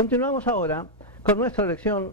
Continuamos ahora con nuestra lección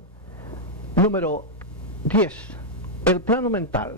número 10, el plano mental.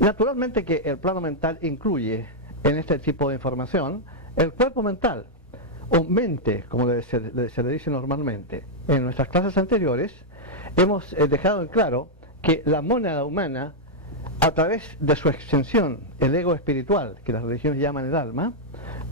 Naturalmente que el plano mental incluye en este tipo de información el cuerpo mental, o mente, como se le dice normalmente. En nuestras clases anteriores hemos dejado en claro que la mónada humana, a través de su extensión, el ego espiritual, que las religiones llaman el alma,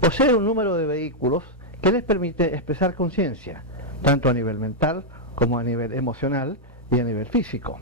posee un número de vehículos que les permite expresar conciencia, tanto a nivel mental como a nivel emocional y a nivel físico.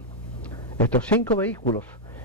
Estos 5 vehículos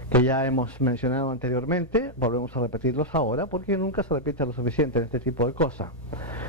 que ya hemos mencionado anteriormente, volvemos a repetirlos ahora porque nunca se repite lo suficiente en este tipo de cosas.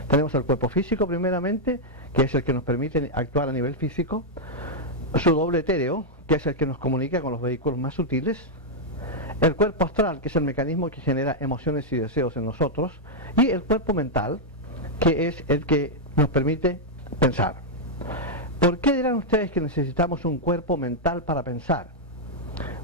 Tenemos el cuerpo físico primeramente, que es el que nos permite actuar a nivel físico, su doble etéreo, que es el que nos comunica con los vehículos más sutiles, el cuerpo astral, que es el mecanismo que genera emociones y deseos en nosotros, y el cuerpo mental, que es el que nos permite pensar. ¿Por qué dirán ustedes que necesitamos un cuerpo mental para pensar?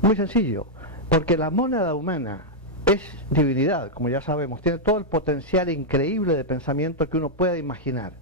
Muy sencillo, porque la mónada humana es divinidad, como ya sabemos, tiene todo el potencial increíble de pensamiento que uno pueda imaginar,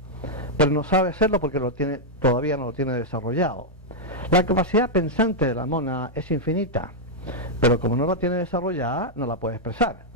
pero no sabe hacerlo porque todavía no lo tiene desarrollado. La capacidad pensante de la mónada es infinita, pero como no la tiene desarrollada, no la puede expresar.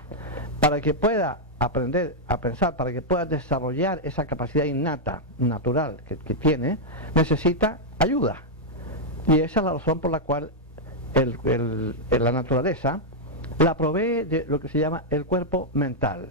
Para que pueda aprender a pensar, para que pueda desarrollar esa capacidad innata, natural que tiene, necesita ayuda. Y esa es la razón por la cual la naturaleza la provee de lo que se llama el cuerpo mental,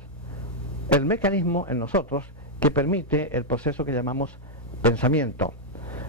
el mecanismo en nosotros que permite el proceso que llamamos pensamiento.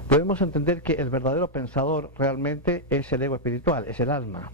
Debemos entender que el verdadero pensador realmente es el ego espiritual, es el alma,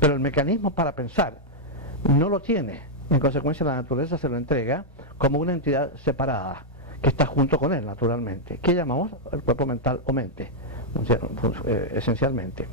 pero el mecanismo para pensar no lo tiene. En consecuencia, la naturaleza se lo entrega como una entidad separada que está junto con él, naturalmente, que llamamos el cuerpo mental o mente, esencialmente.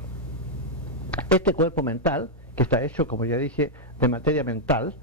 Este cuerpo mental, que está hecho, como ya dije, de materia mental,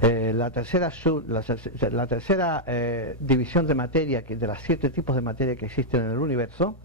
la tercera división de materia, de las 7 tipos de materia que existen en el universo,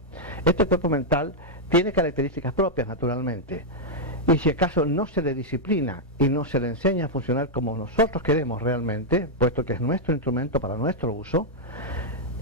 este cuerpo mental tiene características propias, naturalmente. Y si acaso no se le disciplina y no se le enseña a funcionar como nosotros queremos realmente, puesto que es nuestro instrumento para nuestro uso,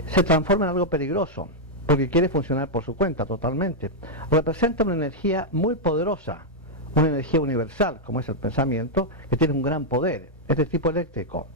se transforma en algo peligroso, porque quiere funcionar por su cuenta totalmente. Representa una energía muy poderosa, una energía universal, como es el pensamiento, que tiene un gran poder, es de tipo eléctrico.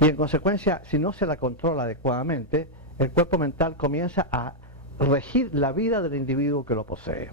Y en consecuencia, si no se la controla adecuadamente, el cuerpo mental comienza a regir la vida del individuo que lo posee.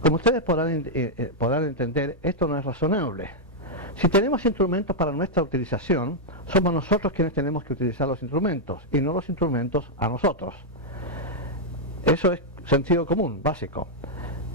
Como ustedes podrán entender, esto no es razonable. Si tenemos instrumentos para nuestra utilización, somos nosotros quienes tenemos que utilizar los instrumentos, y no los instrumentos a nosotros. Eso es sentido común, básico.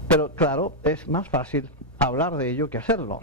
Pero claro, es más fácil hablar de ello que hacerlo,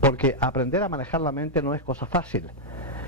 porque aprender a manejar la mente no es cosa fácil.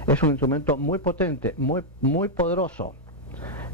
Es un instrumento muy potente, muy poderoso,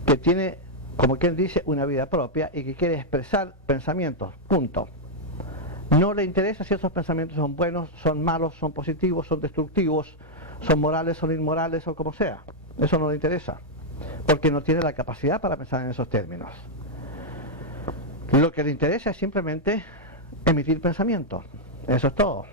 que tiene, como quien dice, una vida propia y que quiere expresar pensamientos, punto. No le interesa si esos pensamientos son buenos, son malos, son positivos, son destructivos, son morales, son inmorales o como sea. Eso no le interesa, porque no tiene la capacidad para pensar en esos términos. Lo que le interesa es simplemente emitir pensamiento, eso es todo.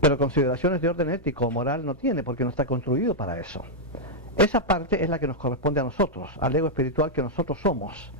Pero consideraciones de orden ético o moral no tiene, porque no está construido para eso. Esa parte es la que nos corresponde a nosotros, al ego espiritual que nosotros somos,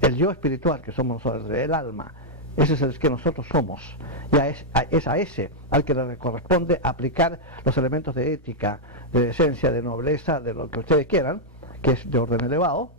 el yo espiritual que somos nosotros, el alma, ese es el que nosotros somos, y es a ese al que le corresponde aplicar los elementos de ética, de decencia, de nobleza, de lo que ustedes quieran, que es de orden elevado,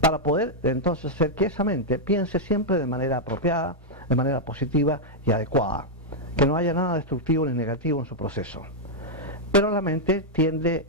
para poder entonces hacer que esa mente piense siempre de manera apropiada, de manera positiva y adecuada, que no haya nada destructivo ni negativo en su proceso. Pero la mente tiende,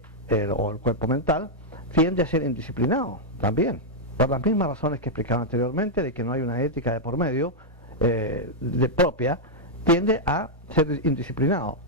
o el cuerpo mental, tiende a ser indisciplinado también, por las mismas razones que explicaba anteriormente, de que no hay una ética de por medio de propia, tiende a ser indisciplinado.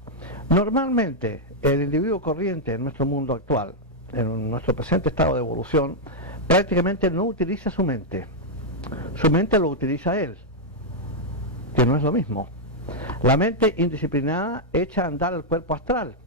Normalmente el individuo corriente en nuestro mundo actual, en nuestro presente estado de evolución, prácticamente no utiliza su mente lo utiliza él, que no es lo mismo. La mente indisciplinada echa a andar el cuerpo astral,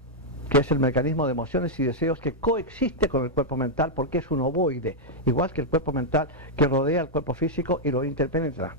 que es el mecanismo de emociones y deseos que coexiste con el cuerpo mental, porque es un ovoide, igual que el cuerpo mental que rodea el cuerpo físico y lo interpenetra.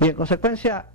Y en consecuencia,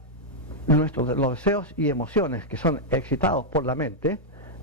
los deseos y emociones que son excitados por la mente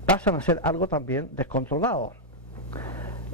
pasan a ser algo también descontrolado.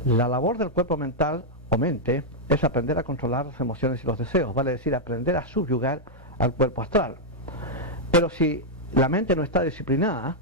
La labor del cuerpo mental o mente es aprender a controlar las emociones y los deseos, vale decir, aprender a subyugar al cuerpo astral. Pero si la mente no está disciplinada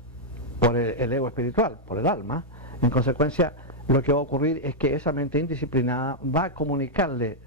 por el ego espiritual, por el alma, en consecuencia lo que va a ocurrir es que esa mente indisciplinada va a comunicarle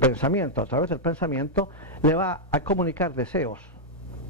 pensamiento, a través del pensamiento le va a comunicar deseos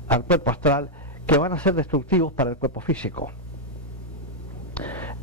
al cuerpo astral que van a ser destructivos para el cuerpo físico.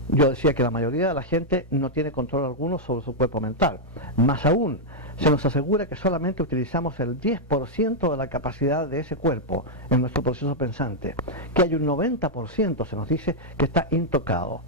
Yo decía que la mayoría de la gente no tiene control alguno sobre su cuerpo mental. Más aún, se nos asegura que solamente utilizamos el 10% de la capacidad de ese cuerpo en nuestro proceso pensante, que hay un 90%, se nos dice, que está intocado.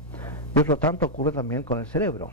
Y por lo tanto ocurre también con el cerebro,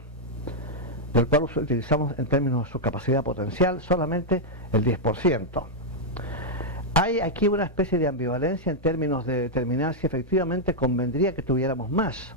del cual utilizamos en términos de su capacidad potencial solamente el 10%. Hay aquí una especie de ambivalencia en términos de determinar si efectivamente convendría que tuviéramos más.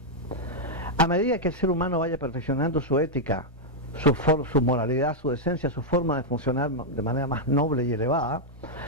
A medida que el ser humano vaya perfeccionando su ética, su moralidad, su decencia, su forma de funcionar de manera más noble y elevada,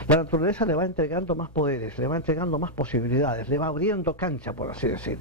la naturaleza le va entregando más poderes, le va entregando más posibilidades, le va abriendo cancha, por así decir,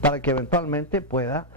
para que eventualmente pueda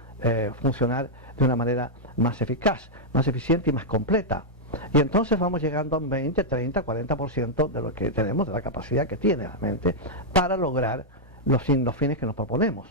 funcionar de una manera más eficaz, más eficiente y más completa. Y entonces vamos llegando a un 20, 30, 40% de lo que tenemos, de la capacidad que tiene la mente para lograr los fines que nos proponemos.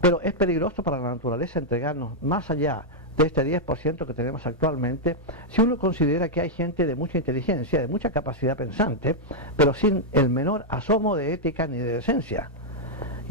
Pero es peligroso para la naturaleza entregarnos más allá de este 10% que tenemos actualmente, si uno considera que hay gente de mucha inteligencia, de mucha capacidad pensante, pero sin el menor asomo de ética ni de decencia.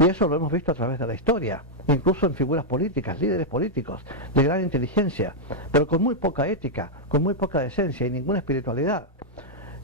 Y eso lo hemos visto a través de la historia, incluso en figuras políticas, líderes políticos, de gran inteligencia, pero con muy poca ética, con muy poca decencia y ninguna espiritualidad.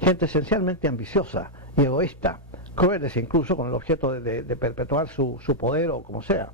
Gente esencialmente ambiciosa y egoísta, crueles incluso con el objeto de perpetuar su poder o como sea.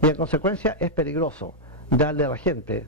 Y en consecuencia es peligroso darle a la gente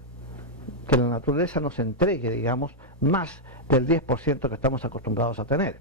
que la naturaleza nos entregue, digamos, más del 10% que estamos acostumbrados a tener.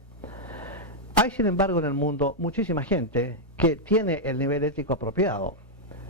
Hay, sin embargo, en el mundo muchísima gente que tiene el nivel ético apropiado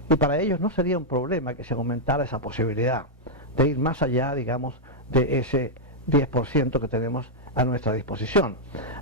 y para ellos no sería un problema que se aumentara esa posibilidad de ir más allá, digamos, de ese 10% que tenemos a nuestra disposición.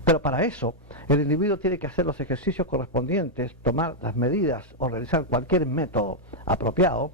Pero para eso el individuo tiene que hacer los ejercicios correspondientes, tomar las medidas o realizar cualquier método apropiado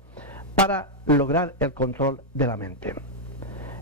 para lograr el control de la mente.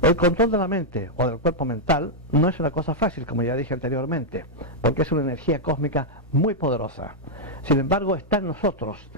El control de la mente o del cuerpo mental no es una cosa fácil, como ya dije anteriormente, porque es una energía cósmica muy poderosa. Sin embargo, está en nosotros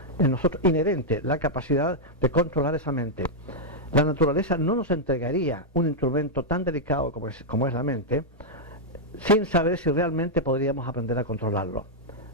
inherente la capacidad de controlar esa mente. La naturaleza no nos entregaría un instrumento tan delicado como es la mente, sin saber si realmente podríamos aprender a controlarlo.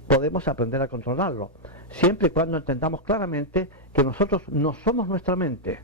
Podemos aprender a controlarlo, siempre y cuando entendamos claramente que nosotros no somos nuestra mente.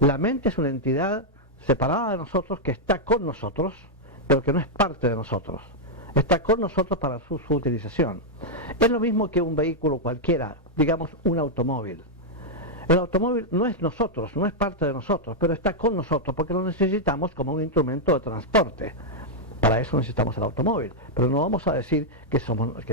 La mente es una entidad separada de nosotros, que está con nosotros, pero que no es parte de nosotros. Está con nosotros para su utilización. Es lo mismo que un vehículo cualquiera, digamos un automóvil. El automóvil no es nosotros, no es parte de nosotros, pero está con nosotros porque lo necesitamos como un instrumento de transporte. Para eso necesitamos el automóvil, pero no vamos a decir que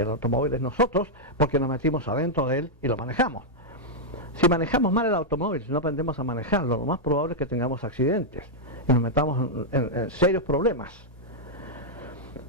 el automóvil es nosotros porque nos metimos adentro de él y lo manejamos. Si manejamos mal el automóvil, si no aprendemos a manejarlo, lo más probable es que tengamos accidentes y nos metamos en serios problemas.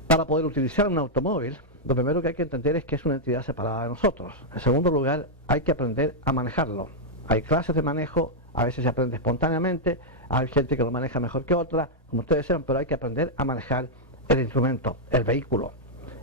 Para poder utilizar un automóvil, lo primero que hay que entender es que es una entidad separada de nosotros. En segundo lugar, hay que aprender a manejarlo. Hay clases de manejo, a veces se aprende espontáneamente, hay gente que lo maneja mejor que otra, como ustedes saben, pero hay que aprender a manejar el instrumento, el vehículo.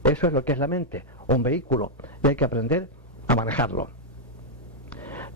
Eso es lo que es la mente, un vehículo, y hay que aprender a manejarlo.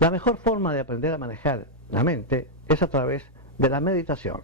La mejor forma de aprender a manejar la mente es a través de la meditación.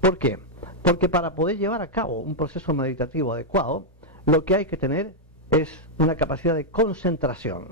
¿Por qué? Porque para poder llevar a cabo un proceso meditativo adecuado, lo que hay que tener es una capacidad de concentración.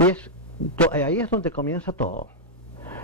Y ahí es donde comienza todo.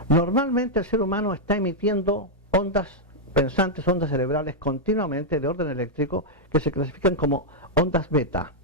Normalmente el ser humano está emitiendo ondas pensantes, ondas cerebrales continuamente de orden eléctrico que se clasifican como ondas beta.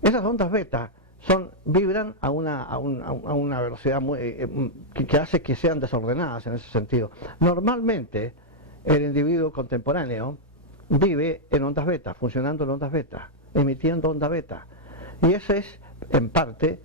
Esas ondas beta vibran a una velocidad que hace que sean desordenadas en ese sentido. Normalmente el individuo contemporáneo vive en ondas beta, funcionando en ondas beta, emitiendo onda beta. Y ese es, en parte,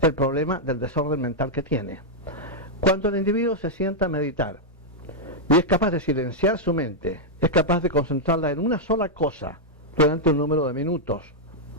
el problema del desorden mental que tiene. Cuando el individuo se sienta a meditar y es capaz de silenciar su mente, es capaz de concentrarla en una sola cosa durante un número de minutos,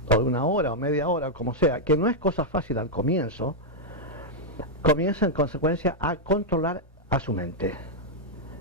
o de 1 hora o media hora, o como sea, que no es cosa fácil al comienzo, comienza en consecuencia a controlar a su mente.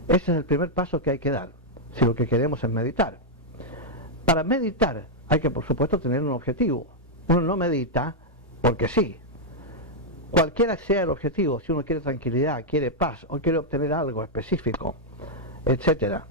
Ese es el primer paso que hay que dar, si lo que queremos es meditar. Para meditar hay que, por supuesto, tener un objetivo. Uno no medita porque sí. Cualquiera sea el objetivo, si uno quiere tranquilidad, quiere paz o quiere obtener algo específico, etcétera.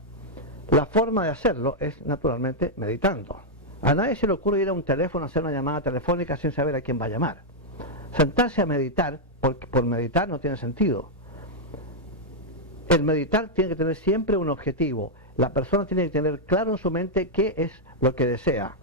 La forma de hacerlo es naturalmente meditando. A nadie se le ocurre ir a un teléfono a hacer una llamada telefónica sin saber a quién va a llamar. Sentarse a meditar, porque por meditar no tiene sentido. El meditar tiene que tener siempre un objetivo. La persona tiene que tener claro en su mente qué es lo que desea.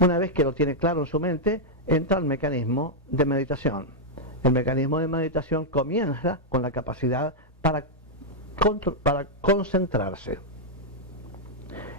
Una vez que lo tiene claro en su mente, entra el mecanismo de meditación. El mecanismo de meditación comienza con la capacidad para concentrarse.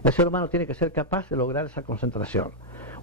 El ser humano tiene que ser capaz de lograr esa concentración.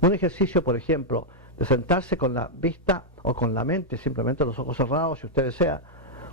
Un ejercicio, por ejemplo, de sentarse con la vista o con la mente, simplemente los ojos cerrados, si usted desea,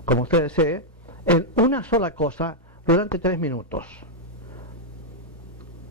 como usted desee, en una sola cosa durante 3 minutos,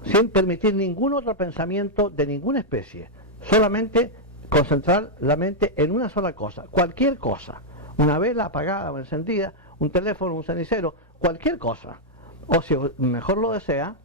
sin permitir ningún otro pensamiento de ninguna especie, solamente concentrar la mente en una sola cosa, cualquier cosa, una vela apagada o encendida, un teléfono, un cenicero, cualquier cosa, o si mejor lo desea,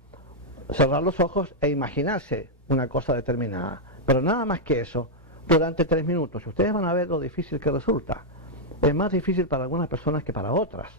cerrar los ojos e imaginarse una cosa determinada, pero nada más que eso, durante 3 minutos. Ustedes van a ver lo difícil que resulta. Es más difícil para algunas personas que para otras,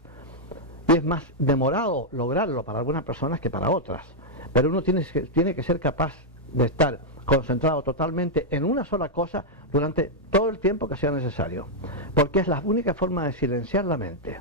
y es más demorado lograrlo para algunas personas que para otras, pero uno tiene que ser capaz de estar concentrado totalmente en una sola cosa durante todo el tiempo que sea necesario, porque es la única forma de silenciar la mente.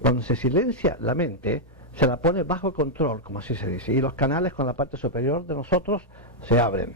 Cuando se silencia la mente, se la pone bajo control, como así se dice, y los canales con la parte superior de nosotros se abren,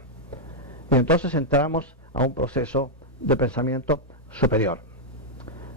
y entonces entramos a un proceso de pensamiento superior.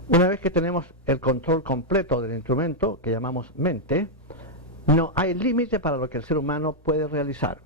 Una vez que tenemos el control completo del instrumento, que llamamos mente, no hay límite para lo que el ser humano puede realizar.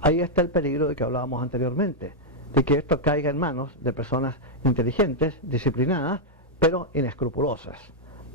Ahí está el peligro de que hablábamos anteriormente, de que esto caiga en manos de personas inteligentes, disciplinadas, pero inescrupulosas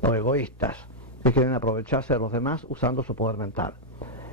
o egoístas, que quieren aprovecharse de los demás usando su poder mental.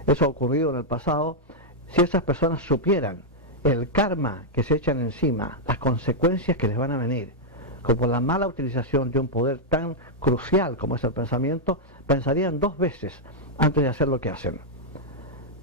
Eso ha ocurrido en el pasado. Si esas personas supieran el karma que se echan encima, las consecuencias que les van a venir, como la mala utilización de un poder tan crucial como es el pensamiento, pensarían 2 veces antes de hacer lo que hacen.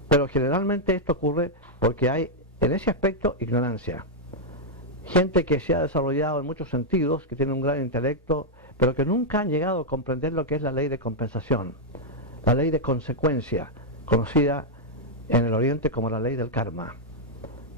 Pero generalmente esto ocurre porque hay en ese aspecto ignorancia. Gente que se ha desarrollado en muchos sentidos, que tiene un gran intelecto, pero que nunca han llegado a comprender lo que es la ley de compensación, la ley de consecuencia, conocida en el Oriente como la ley del karma.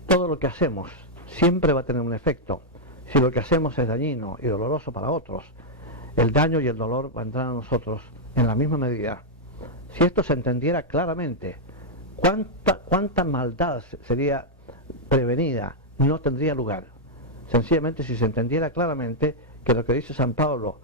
Todo lo que hacemos siempre va a tener un efecto. Si lo que hacemos es dañino y doloroso para otros, el daño y el dolor vendrán a nosotros en la misma medida. Si esto se entendiera claramente, cuánta maldad sería prevenida, no tendría lugar. Sencillamente si se entendiera claramente que lo que dice San Pablo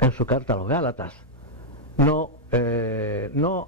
en su carta a los Gálatas, no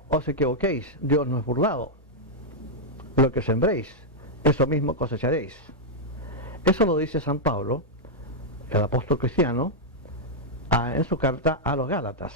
os equivoquéis, Dios no es burlado, lo que sembréis, eso mismo cosecharéis. Eso lo dice San Pablo, el apóstol cristiano, en su carta a los Gálatas.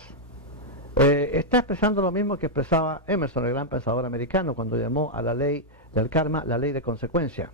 Está expresando lo mismo que expresaba Emerson, el gran pensador americano, cuando llamó a la ley del karma la ley de consecuencia,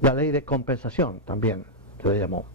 la ley de compensación también se le llamó.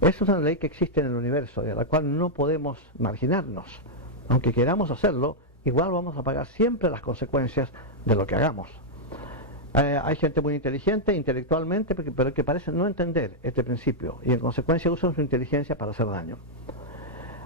Es una ley que existe en el universo y a la cual no podemos marginarnos. Aunque queramos hacerlo, igual vamos a pagar siempre las consecuencias de lo que hagamos. Hay gente muy inteligente intelectualmente, pero que parece no entender este principio y en consecuencia usan su inteligencia para hacer daño.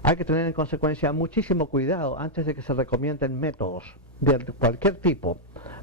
Hay que tener en consecuencia muchísimo cuidado antes de que se recomienden métodos de cualquier tipo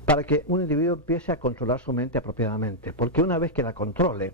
para que un individuo empiece a controlar su mente apropiadamente, porque una vez que la controle,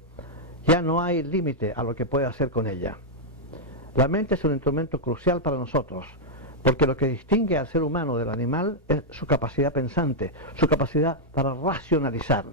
ya no hay límite a lo que puede hacer con ella. La mente es un instrumento crucial para nosotros, porque lo que distingue al ser humano del animal es su capacidad pensante, su capacidad para racionalizar.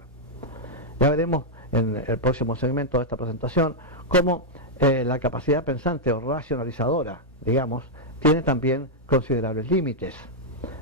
Ya veremos en el próximo segmento de esta presentación cómo la capacidad pensante o racionalizadora, digamos, tiene también considerables límites,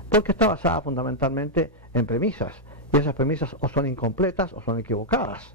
porque está basada fundamentalmente en premisas, y esas premisas o son incompletas o son equivocadas,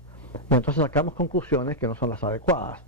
y entonces sacamos conclusiones que no son las adecuadas.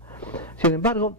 Sin embargo,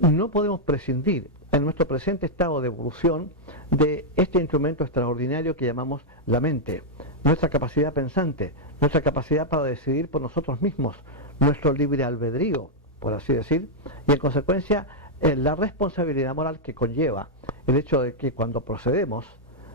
no podemos prescindir en nuestro presente estado de evolución de este instrumento extraordinario que llamamos la mente, nuestra capacidad pensante, nuestra capacidad para decidir por nosotros mismos, nuestro libre albedrío, por así decir, y en consecuencia la responsabilidad moral que conlleva el hecho de que cuando procedemos,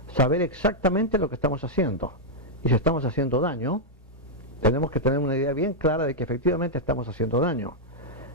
saber exactamente lo que estamos haciendo. Y si estamos haciendo daño, tenemos que tener una idea bien clara de que efectivamente estamos haciendo daño.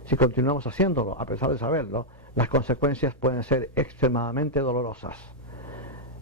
Si continuamos haciéndolo, a pesar de saberlo, las consecuencias pueden ser extremadamente dolorosas.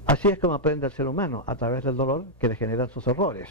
Así es como aprende el ser humano, a través del dolor que le generan sus errores.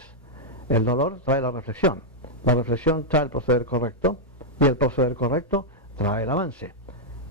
El dolor trae la reflexión trae el proceder correcto, y el proceder correcto trae el avance.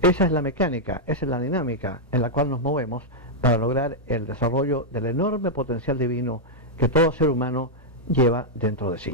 Esa es la mecánica, esa es la dinámica en la cual nos movemos para lograr el desarrollo del enorme potencial divino que todo ser humano lleva dentro de sí.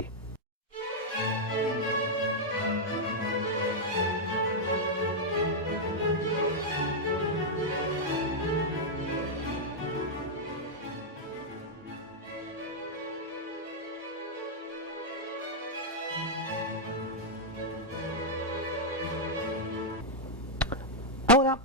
Ahora,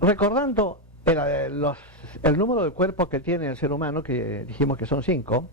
recordando el número de cuerpos que tiene el ser humano, que dijimos que son 5,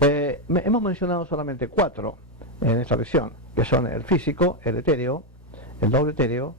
hemos mencionado solamente 4 en esta lección, que son el físico, el etéreo, el doble etéreo,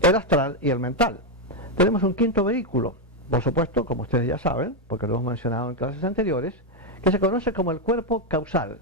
el astral y el mental. Tenemos un quinto vehículo, por supuesto, como ustedes ya saben, porque lo hemos mencionado en clases anteriores, que se conoce como el cuerpo causal.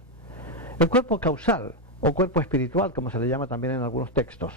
El cuerpo causal, o cuerpo espiritual, como se le llama también en algunos textos,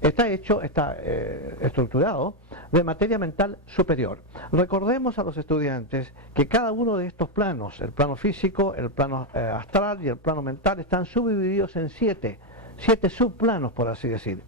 está estructurado de materia mental superior. Recordemos a los estudiantes que cada uno de estos planos, el plano físico, el plano astral y el plano mental, están subdivididos en 7 subplanos, por así decir.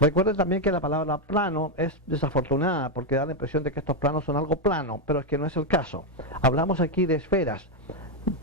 Recuerden también que la palabra plano es desafortunada porque da la impresión de que estos planos son algo plano, pero es que no es el caso. Hablamos aquí de esferas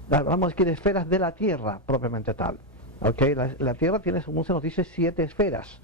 de la Tierra propiamente tal. ¿Okay? La Tierra tiene, según se nos dice, 7 esferas.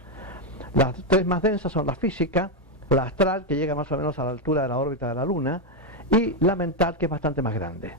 Las 3 más densas son la física, la astral, que llega más o menos a la altura de la órbita de la Luna, y la mental, que es bastante más grande.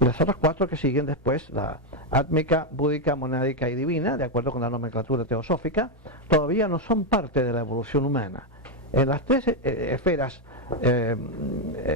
Y las otras 4 que siguen después, la átmica, búdica, monádica y divina, de acuerdo con la nomenclatura teosófica, todavía no son parte de la evolución humana. En las 3 esferas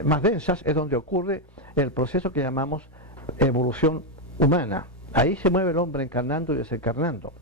más densas es donde ocurre el proceso que llamamos evolución humana. Ahí se mueve el hombre encarnando y desencarnando.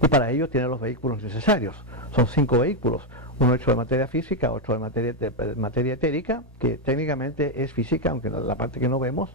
Y para ello tiene los vehículos necesarios. Son 5 vehículos, uno hecho de materia física, otro de materia etérica, que técnicamente es física, aunque la parte que no vemos,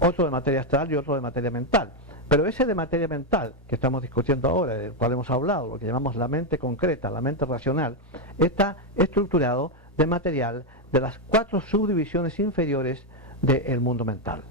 otro de materia astral y otro de materia mental. Pero ese de materia mental que estamos discutiendo ahora, del cual hemos hablado, lo que llamamos la mente concreta, la mente racional, está estructurado de material de las 4 subdivisiones inferiores del mundo mental.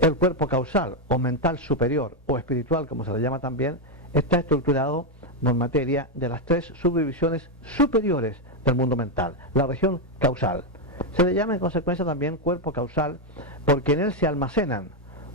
El cuerpo causal o mental superior o espiritual, como se le llama también, está estructurado por materia de las 3 subdivisiones superiores del mundo mental, la región causal. Se le llama en consecuencia también cuerpo causal porque en él se almacenan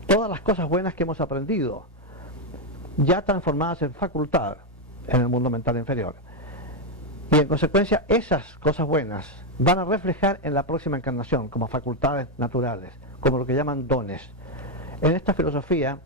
todas las cosas buenas que hemos aprendido, ya transformadas en facultad en el mundo mental inferior. Y en consecuencia esas cosas buenas van a reflejar en la próxima encarnación como facultades naturales, como lo que llaman dones. En esta filosofía,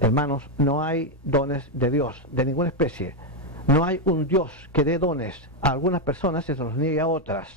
hermanos, no hay dones de Dios, de ninguna especie. No hay un Dios que dé dones a algunas personas y se los niegue a otras.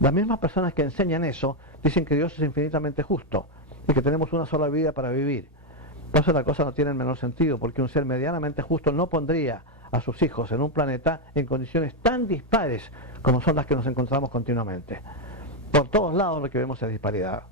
Las mismas personas que enseñan eso dicen que Dios es infinitamente justo y que tenemos una sola vida para vivir. Entonces la cosa no tiene el menor sentido, porque un ser medianamente justo no pondría a sus hijos en un planeta en condiciones tan dispares como son las que nos encontramos continuamente. Por todos lados lo que vemos es disparidad.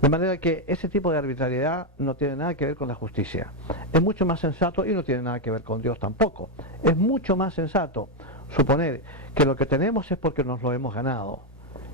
De manera que ese tipo de arbitrariedad no tiene nada que ver con la justicia. Es mucho más sensato, y no tiene nada que ver con Dios tampoco, es mucho más sensato suponer que lo que tenemos es porque nos lo hemos ganado.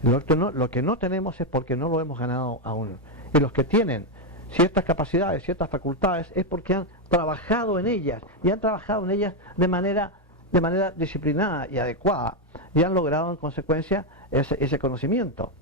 Lo que no tenemos es porque no lo hemos ganado aún. Y los que tienen ciertas capacidades, ciertas facultades, es porque han trabajado en ellas, y han trabajado en ellas de manera disciplinada y adecuada, y han logrado en consecuencia ese conocimiento.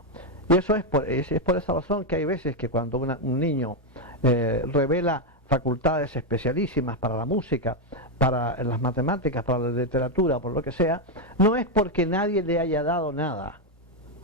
Y eso es por esa razón que hay veces que cuando un niño revela facultades especialísimas para la música, para las matemáticas, para la literatura, por lo que sea, no es porque nadie le haya dado nada,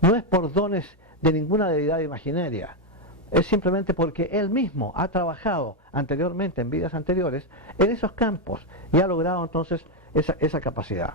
no es por dones de ninguna deidad imaginaria, es simplemente porque él mismo ha trabajado anteriormente, en vidas anteriores, en esos campos, y ha logrado entonces esa capacidad.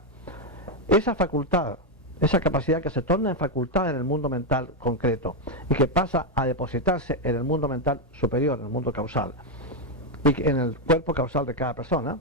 Esa facultad esa capacidad que se torna en facultad en el mundo mental concreto y que pasa a depositarse en el mundo mental superior, en el mundo causal, y que en el cuerpo causal de cada persona,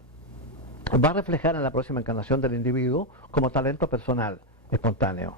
va a reflejar en la próxima encarnación del individuo como talento personal, espontáneo,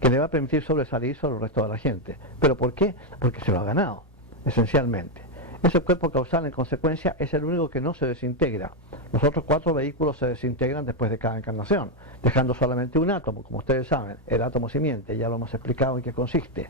que le va a permitir sobresalir sobre el resto de la gente. ¿Pero por qué? Porque se lo ha ganado, esencialmente. Ese cuerpo causal, en consecuencia, es el único que no se desintegra. Los otros 4 vehículos se desintegran después de cada encarnación, dejando solamente un átomo, como ustedes saben, el átomo simiente, ya lo hemos explicado en qué consiste.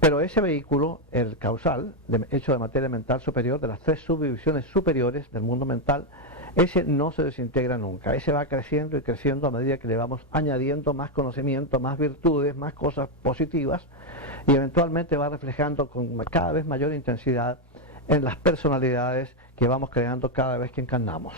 Pero ese vehículo, el causal, hecho de materia mental superior, de las 3 subdivisiones superiores del mundo mental, ese no se desintegra nunca, ese va creciendo y creciendo a medida que le vamos añadiendo más conocimiento, más virtudes, más cosas positivas, y eventualmente va reflejando con cada vez mayor intensidad en las personalidades que vamos creando cada vez que encarnamos.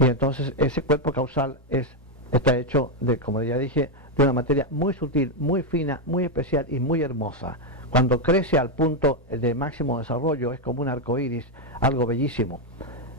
Y entonces ese cuerpo causal está hecho de, como ya dije, de una materia muy sutil, muy fina, muy especial y muy hermosa. Cuando crece al punto de máximo desarrollo es como un arco iris, algo bellísimo.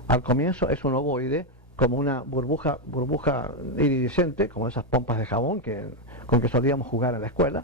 Al comienzo es un ovoide, como una burbuja iridiscente, como esas pompas de jabón con que solíamos jugar en la escuela,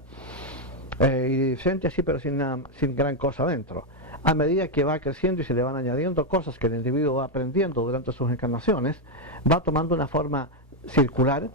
iridiscente así, pero sin gran cosa dentro. A medida que va creciendo y se le van añadiendo cosas que el individuo va aprendiendo durante sus encarnaciones, va tomando una forma circular,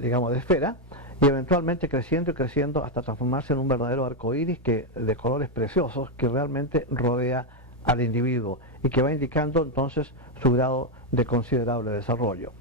digamos de esfera, y eventualmente creciendo y creciendo hasta transformarse en un verdadero arco iris de colores preciosos que realmente rodea al individuo y que va indicando entonces su grado de considerable desarrollo.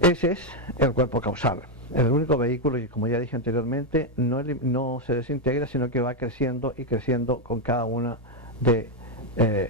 Ese es el cuerpo causal, el único vehículo que, como ya dije anteriormente, no se desintegra, sino que va creciendo y creciendo con cada una de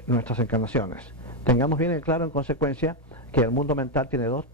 nuestras encarnaciones. Tengamos bien en claro, en consecuencia, que el mundo mental tiene dos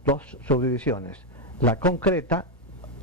subdivisiones. La concreta,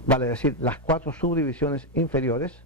vale decir, las 4 subdivisiones inferiores,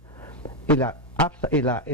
y la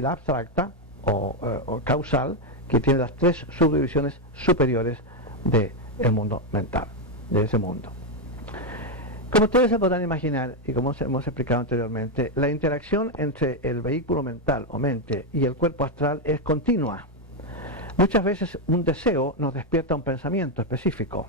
abstracta, o causal, que tiene las 3 subdivisiones superiores del mundo mental, de ese mundo. Como ustedes se podrán imaginar, y como hemos explicado anteriormente, la interacción entre el vehículo mental o mente y el cuerpo astral es continua. Muchas veces un deseo nos despierta un pensamiento específico,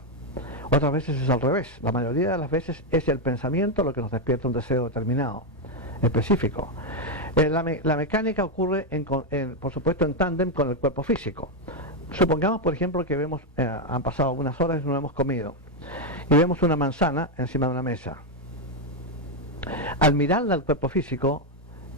otras veces es al revés. La mayoría de las veces es el pensamiento lo que nos despierta un deseo determinado, específico. La mecánica ocurre, por supuesto, en tándem con el cuerpo físico. Supongamos, por ejemplo, que han pasado algunas horas y no hemos comido, y vemos una manzana encima de una mesa. Al mirarla al cuerpo físico,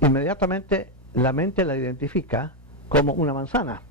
inmediatamente la mente la identifica como una manzana,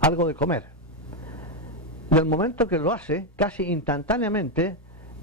algo de comer. Del momento que lo hace, casi instantáneamente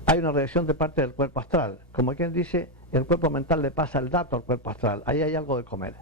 hay una reacción de parte del cuerpo astral. Como quien dice, el cuerpo mental le pasa el dato al cuerpo astral, ahí hay algo de comer.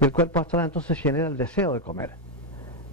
Y el cuerpo astral entonces genera el deseo de comer.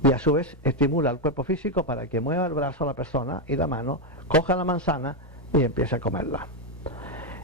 Y a su vez estimula al cuerpo físico para que mueva el brazo a la persona y la mano, coja la manzana y empiece a comerla.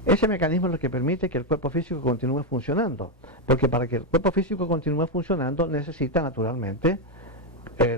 Ese mecanismo es lo que permite que el cuerpo físico continúe funcionando, porque para que el cuerpo físico continúe funcionando necesita naturalmente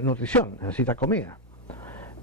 nutrición, necesita comida.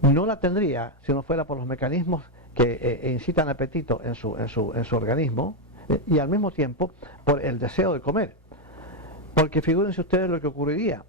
No la tendría si no fuera por los mecanismos que incitan apetito en su organismo y al mismo tiempo por el deseo de comer. Porque figúrense ustedes lo que ocurriría.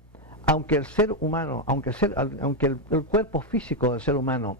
Aunque el ser humano, aunque el cuerpo físico del ser humano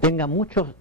tenga mucha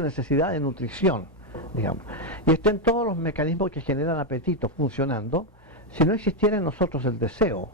necesidad de nutrición, digamos, y estén todos los mecanismos que generan apetito funcionando, si no existiera en nosotros el deseo,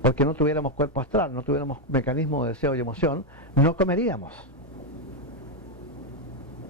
porque no tuviéramos cuerpo astral, no tuviéramos mecanismo de deseo y emoción, no comeríamos.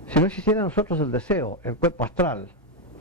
Si no existiera en nosotros el deseo, el cuerpo astral,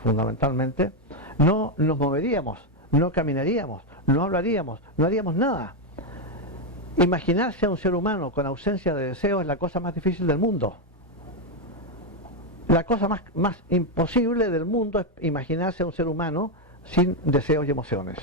fundamentalmente, no nos moveríamos, no caminaríamos, no hablaríamos, no haríamos nada. Imaginarse a un ser humano con ausencia de deseo es la cosa más difícil del mundo. La cosa más imposible del mundo es imaginarse a un ser humano sin deseos y emociones.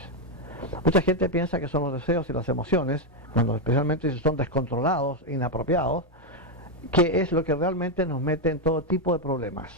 Mucha gente piensa que son los deseos y las emociones, cuando especialmente si son descontrolados, inapropiados, que es lo que realmente nos mete en todo tipo de problemas.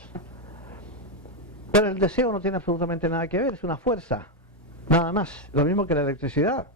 Pero el deseo no tiene absolutamente nada que ver, es una fuerza. Nada más, lo mismo que la electricidad,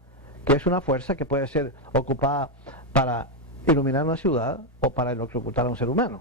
que es una fuerza que puede ser ocupada para iluminar una ciudad o para electrocutar a un ser humano.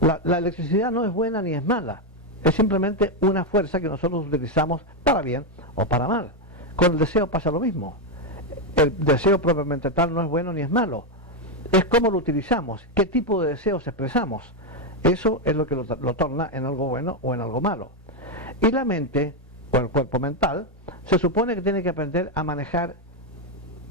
La electricidad no es buena ni es mala, es simplemente una fuerza que nosotros utilizamos para bien o para mal. Con el deseo pasa lo mismo. El deseo propiamente tal no es bueno ni es malo, es cómo lo utilizamos, qué tipo de deseos expresamos. Eso es lo que lo torna en algo bueno o en algo malo. Y la mente, o el cuerpo mental, se supone que tiene que aprender a manejar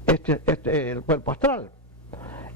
el cuerpo astral.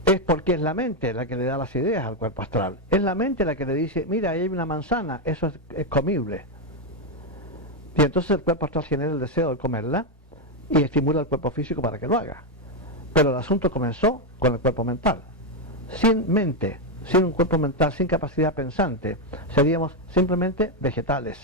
Es porque es la mente la que le da las ideas al cuerpo astral. Es la mente la que le dice, mira, ahí hay una manzana, eso es comible. Y entonces el cuerpo astral genera el deseo de comerla y estimula al cuerpo físico para que lo haga. Pero el asunto comenzó con el cuerpo mental. Sin mente, sin un cuerpo mental, sin capacidad pensante, seríamos simplemente vegetales.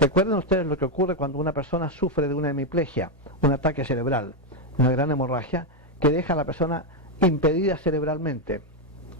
Recuerden ustedes lo que ocurre cuando una persona sufre de una hemiplegia, un ataque cerebral, una gran hemorragia, que deja a la persona impedida cerebralmente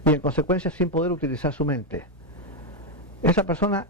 y en consecuencia sin poder utilizar su mente. Esa persona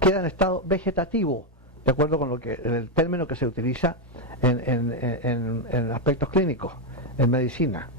queda en estado vegetativo, de acuerdo con el término que se utiliza en aspectos clínicos, en medicina.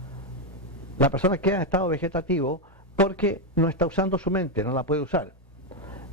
La persona queda en estado vegetativo porque no está usando su mente, no la puede usar.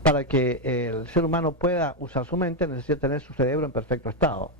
Para que el ser humano pueda usar su mente necesita tener su cerebro en perfecto estado.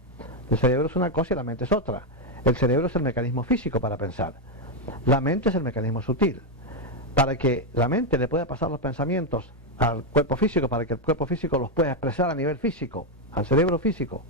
El cerebro es una cosa y la mente es otra. El cerebro es el mecanismo físico para pensar. La mente es el mecanismo sutil. Para que la mente le pueda pasar los pensamientos al cuerpo físico, para que el cuerpo físico los pueda expresar a nivel físico, al cerebro físico,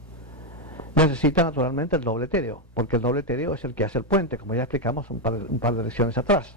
necesita naturalmente el doble etéreo, porque el doble etéreo es el que hace el puente, como ya explicamos un par de lecciones atrás.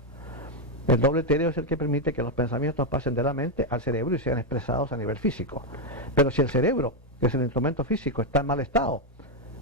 El doble etéreo es el que permite que los pensamientos pasen de la mente al cerebro y sean expresados a nivel físico. Pero si el cerebro, que es el instrumento físico, está en mal estado,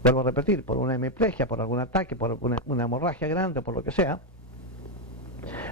vuelvo a repetir, por una hemiplegia, por algún ataque, por una hemorragia grande, por lo que sea,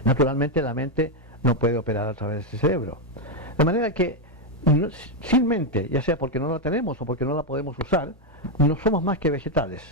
naturalmente la mente no puede operar a través de ese cerebro. De manera que sin mente, ya sea porque no la tenemos o porque no la podemos usar, no somos más que vegetales.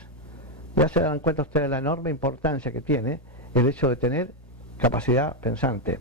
Ya se dan cuenta ustedes de la enorme importancia que tiene el hecho de tener capacidad pensante.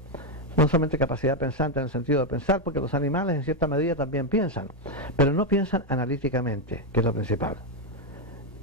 No solamente capacidad pensante en el sentido de pensar, porque los animales en cierta medida también piensan, pero no piensan analíticamente, que es lo principal.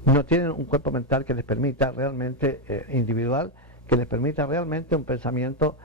No tienen un cuerpo mental que les permita realmente, individual, que les permita realmente un pensamiento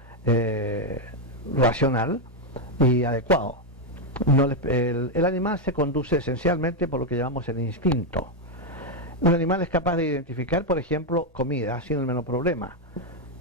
racional y adecuado. El animal se conduce esencialmente por lo que llamamos el instinto. Un animal es capaz de identificar, por ejemplo, comida sin el menor problema.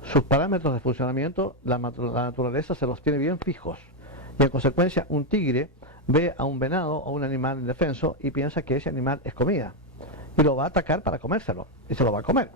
Sus parámetros de funcionamiento, la naturaleza se los tiene bien fijos. Y en consecuencia, un tigre ve a un venado o un animal indefenso y piensa que ese animal es comida. Y lo va a atacar para comérselo. Y se lo va a comer.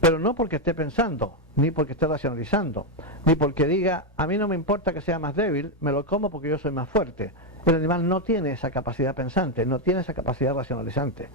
Pero no porque esté pensando, ni porque esté racionalizando, ni porque diga, a mí no me importa que sea más débil, me lo como porque yo soy más fuerte. El animal no tiene esa capacidad pensante, no tiene esa capacidad racionalizante.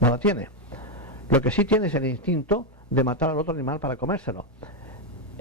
No la tiene. Lo que sí tiene es el instinto de matar al otro animal para comérselo.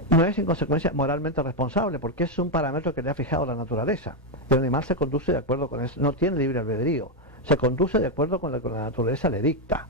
No es en consecuencia moralmente responsable, porque es un parámetro que le ha fijado la naturaleza. El animal se conduce de acuerdo con eso, no tiene libre albedrío, se conduce de acuerdo con lo que la naturaleza le dicta.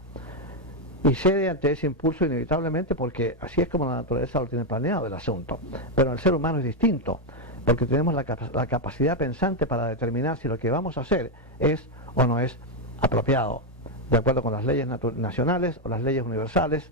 Y cede ante ese impulso inevitablemente, porque así es como la naturaleza lo tiene planeado el asunto. Pero el ser humano es distinto, porque tenemos la capacidad pensante para determinar si lo que vamos a hacer es o no es apropiado, de acuerdo con las leyes nacionales o las leyes universales.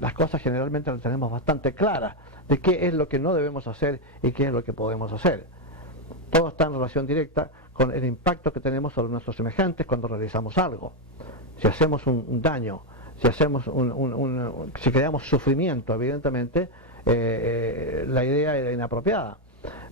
Las cosas generalmente las tenemos bastante claras de qué es lo que no debemos hacer y qué es lo que podemos hacer. Todo está en relación directa con el impacto que tenemos sobre nuestros semejantes cuando realizamos algo. Si hacemos un daño, si creamos sufrimiento, evidentemente la idea era inapropiada,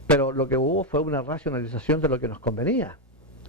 pero lo que hubo fue una racionalización de lo que nos convenía.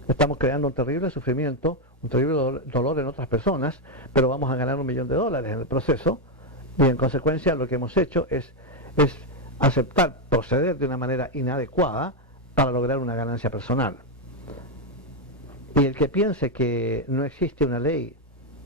Estamos creando un terrible sufrimiento, un terrible dolor en otras personas, pero vamos a ganar $1 millón en el proceso, y en consecuencia lo que hemos hecho es aceptar proceder de una manera inadecuada para lograr una ganancia personal. Y el que piense que no existe una ley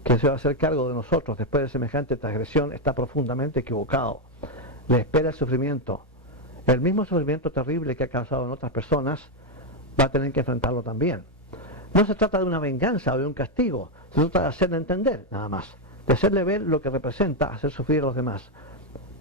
que se va a hacer cargo de nosotros después de semejante transgresión está profundamente equivocado. Le espera el sufrimiento. El mismo sufrimiento terrible que ha causado en otras personas va a tener que enfrentarlo también. No se trata de una venganza o de un castigo, se trata de hacerle entender, nada más, de hacerle ver lo que representa hacer sufrir a los demás.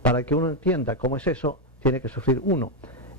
Para que uno entienda cómo es eso, tiene que sufrir uno.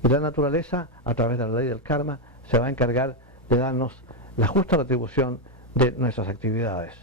Y la naturaleza, a través de la ley del karma, se va a encargar de darnos la justa retribución de nuestras actividades.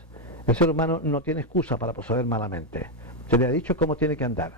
El ser humano no tiene excusa para proceder malamente. Se le ha dicho cómo tiene que andar.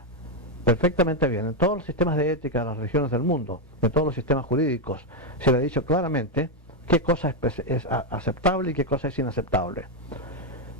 Perfectamente bien. En todos los sistemas de ética de las religiones del mundo, en todos los sistemas jurídicos, se le ha dicho claramente qué cosa es aceptable y qué cosa es inaceptable.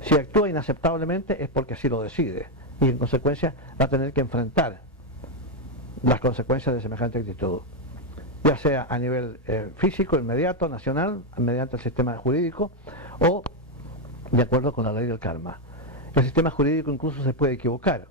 Si actúa inaceptablemente es porque así lo decide. y en consecuencia va a tener que enfrentar las consecuencias de semejante actitud, ya sea a nivel físico, inmediato, nacional, mediante el sistema jurídico, o de acuerdo con la ley del karma. El sistema jurídico incluso se puede equivocar,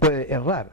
puede errar,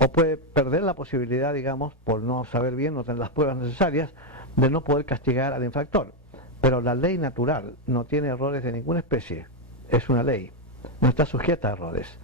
o puede perder la posibilidad, digamos, por no saber bien, no tener las pruebas necesarias, de no poder castigar al infractor. Pero la ley natural no tiene errores de ninguna especie, es una ley, no está sujeta a errores,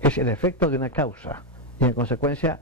es el efecto de una causa, y en consecuencia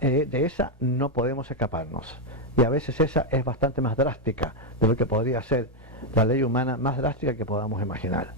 de esa no podemos escaparnos, y a veces esa es bastante más drástica de lo que podría ser la ley humana, más drástica que podamos imaginar.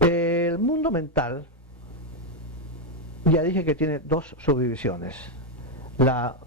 El mundo mental, ya dije que tiene dos subdivisiones, la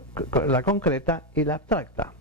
concreta y la abstracta.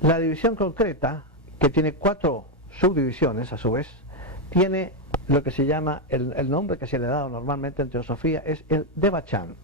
La división concreta, que tiene 4 subdivisiones a su vez, tiene lo que se llama, el nombre que se le ha dado normalmente en teosofía es el Devachan.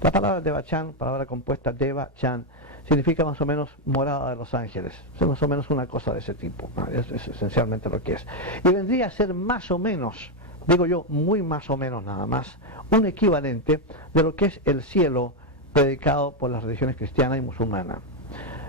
La palabra Devachan, palabra compuesta Devachan, significa más o menos morada de los ángeles, es más o menos una cosa de ese tipo, es esencialmente lo que es. Y vendría a ser más o menos, digo yo, muy más o menos nada más, un equivalente de lo que es el cielo predicado por las religiones cristiana y musulmana.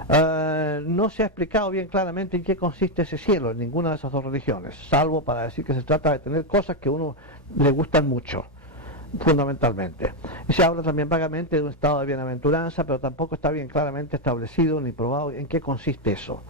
No se ha explicado bien claramente en qué consiste ese cielo en ninguna de esas dos religiones, salvo para decir que se trata de tener cosas que a uno le gustan mucho, fundamentalmente. Y se habla también vagamente de un estado de bienaventuranza, pero tampoco está bien claramente establecido ni probado en qué consiste eso.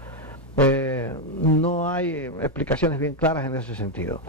No hay explicaciones bien claras en ese sentido.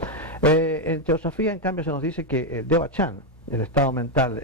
En teosofía, en cambio, se nos dice que el Devachan, el estado mental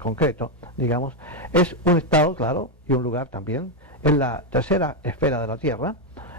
concreto, digamos, es un estado, claro, y un lugar también, es la tercera esfera de la Tierra,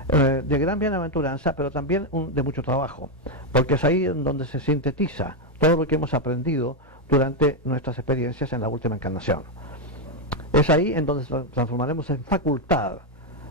de gran bienaventuranza, pero también de mucho trabajo, porque es ahí en donde se sintetiza todo lo que hemos aprendido durante nuestras experiencias en la última encarnación. Es ahí en donde transformaremos en facultad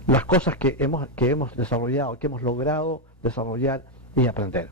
las cosas que hemos desarrollado, que hemos logrado desarrollar y aprender.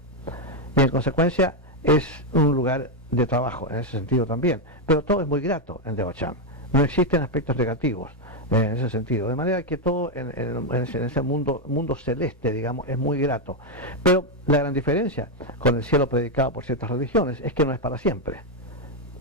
Y en consecuencia es un lugar de trabajo en ese sentido también, pero todo es muy grato en Devachan, no existen aspectos negativos en ese sentido, de manera que todo en ese mundo celeste, digamos, es muy grato. Pero la gran diferencia con el cielo predicado por ciertas religiones es que no es para siempre,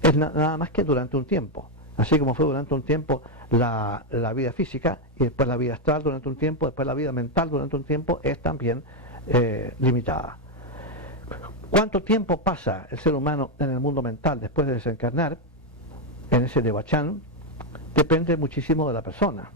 es nada más que durante un tiempo, así como fue durante un tiempo la vida física, y después la vida astral durante un tiempo, después la vida mental durante un tiempo, es también limitada. ¿Cuánto tiempo pasa el ser humano en el mundo mental después de desencarnar, en ese Devachan? Depende muchísimo de la persona.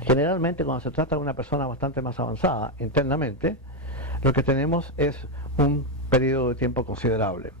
Generalmente, cuando se trata de una persona bastante más avanzada internamente, lo que tenemos es un periodo de tiempo considerable.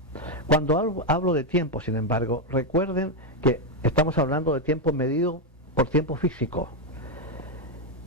Cuando hablo de tiempo, sin embargo, recuerden que estamos hablando de tiempo medido por tiempo físico.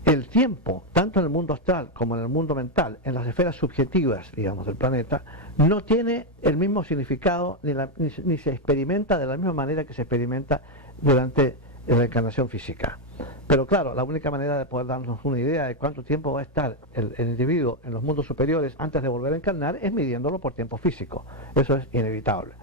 El tiempo, tanto en el mundo astral como en el mundo mental, en las esferas subjetivas, digamos, del planeta, no tiene el mismo significado ni se experimenta de la misma manera que se experimenta durante la encarnación física. Pero claro, la única manera de poder darnos una idea de cuánto tiempo va a estar el individuo en los mundos superiores antes de volver a encarnar es midiéndolo por tiempo físico. Eso es inevitable.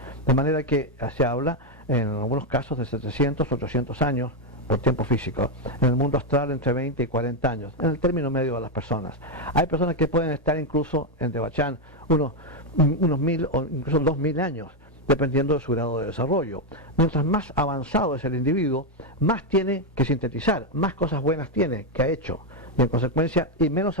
De manera que se habla en algunos casos de 700, 800 años por tiempo físico, en el mundo astral entre 20 y 40 años, en el término medio de las personas. Hay personas que pueden estar incluso en Devachan unos 1000 o incluso 2000 años, dependiendo de su grado de desarrollo. Mientras más avanzado es el individuo, más tiene que sintetizar, más cosas buenas tiene que ha hecho, y en consecuencia, y menos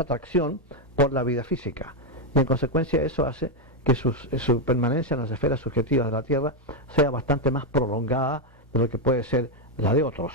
atracción por la vida física. Y en consecuencia eso hace que su permanencia en las esferas subjetivas de la Tierra sea bastante más prolongada de lo que puede ser la de otros.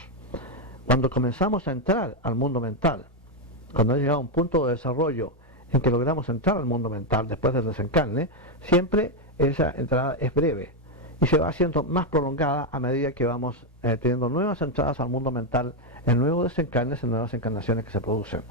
Cuando comenzamos a entrar al mundo mental, cuando ha llegado a un punto de desarrollo en que logramos entrar al mundo mental después del desencarne, siempre esa entrada es breve y se va haciendo más prolongada a medida que vamos teniendo nuevas entradas al mundo mental en nuevos desencarnes, en nuevas encarnaciones que se producen.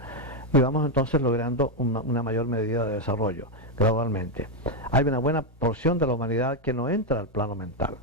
Y vamos entonces logrando una mayor medida de desarrollo, gradualmente. Hay una buena porción de la humanidad que no entra al plano mental.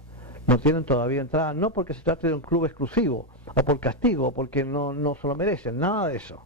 No tienen todavía entrada, no porque se trate de un club exclusivo, o por castigo, o porque no se lo merecen, nada de eso.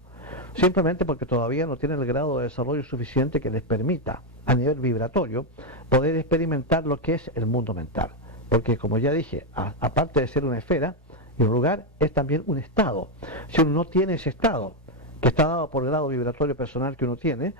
Simplemente porque todavía no tienen el grado de desarrollo suficiente que les permita, a nivel vibratorio, poder experimentar lo que es el mundo mental. Porque, como ya dije, aparte de ser una esfera y un lugar, es también un estado. Si uno no tiene ese estado, que está dado por el grado vibratorio personal que uno tiene,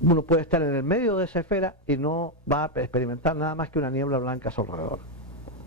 uno puede estar en el medio de esa esfera y no va a experimentar nada más que una niebla blanca a su alrededor,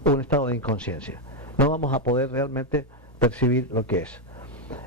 un estado de inconsciencia. No vamos a poder realmente percibir lo que es.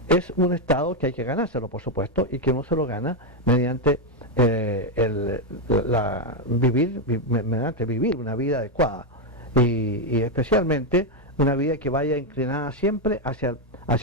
Es un estado que hay que ganárselo, por supuesto, y que uno se lo gana mediante vivir una vida adecuada y especialmente una vida que vaya inclinada siempre hacia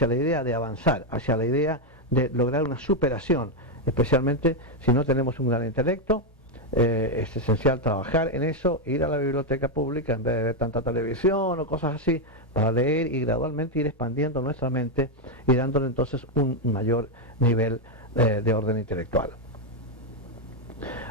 la idea de avanzar, hacia la idea de lograr una superación, especialmente si no tenemos un gran intelecto. Es esencial trabajar en eso, ir a la biblioteca pública en vez de ver tanta televisión o cosas así, para leer y gradualmente ir expandiendo nuestra mente y dándole entonces un mayor nivel de orden intelectual.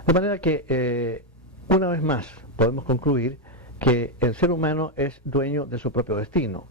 De manera que, una vez más, podemos concluir que el ser humano es dueño de su propio destino.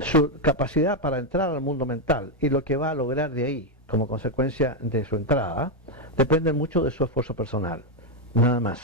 Su capacidad para entrar al mundo mental y lo que va a lograr de ahí como consecuencia de su entrada depende mucho de su esfuerzo personal, nada más.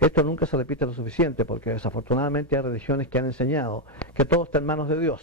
Esto nunca se repite lo suficiente porque desafortunadamente hay religiones que han enseñado que todo está en manos de Dios.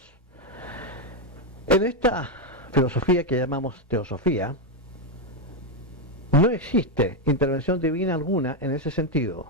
En esta filosofía que llamamos teosofía, no existe intervención divina alguna en ese sentido.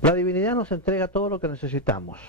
La divinidad nos entrega todo lo que necesitamos.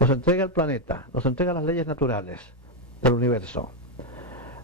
Nos entrega el planeta, nos entrega las leyes naturales del universo,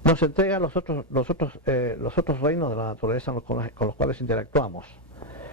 nos entrega los otros reinos de la naturaleza con los cuales interactuamos,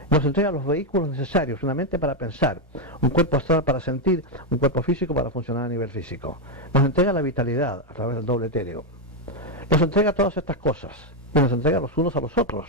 nos entrega los vehículos necesarios, una mente para pensar, un cuerpo astral para sentir, un cuerpo físico para funcionar a nivel físico, nos entrega la vitalidad a través del doble etéreo, nos entrega todas estas cosas y nos entrega los unos a los otros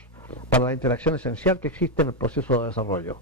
para la interacción esencial que existe en el proceso de desarrollo.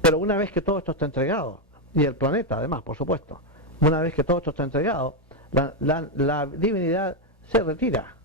Pero una vez que todo esto está entregado, y el planeta además, por supuesto, una vez que todo esto está entregado, la divinidad se retira.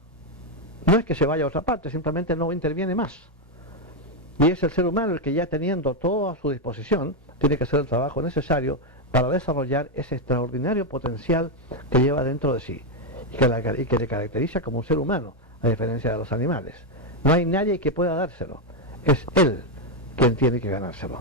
No es que se vaya a otra parte, simplemente no interviene más. Y es el ser humano el que, ya teniendo todo a su disposición, tiene que hacer el trabajo necesario para desarrollar ese extraordinario potencial que lleva dentro de sí y que le caracteriza como un ser humano, a diferencia de los animales. No hay nadie que pueda dárselo, es él quien tiene que ganárselo.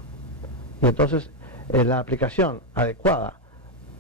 Y entonces la aplicación adecuada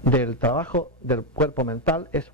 del trabajo del cuerpo mental es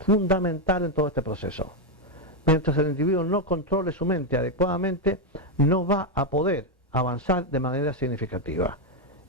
fundamental en todo este proceso. Mientras el individuo no controle su mente adecuadamente, no va a poder avanzar de manera significativa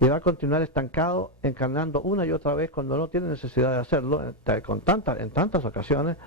y va a continuar estancado, encarnando una y otra vez cuando no tiene necesidad de hacerlo, en tantas ocasiones,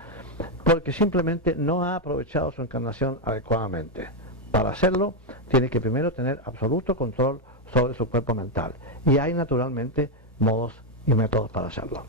porque simplemente no ha aprovechado su encarnación adecuadamente. Para hacerlo, tiene que primero tener absoluto control sobre su cuerpo mental. Y hay naturalmente modos y métodos para hacerlo.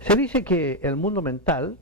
Se dice que el mundo mental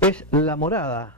es la morada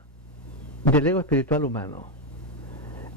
del ego espiritual humano.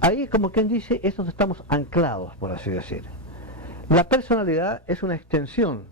Ahí, como quien dice, es donde estamos anclados, por así decir. La personalidad es una extensión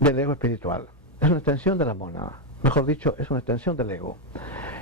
del ego espiritual, es una extensión de la mónada, mejor dicho, es una extensión del ego.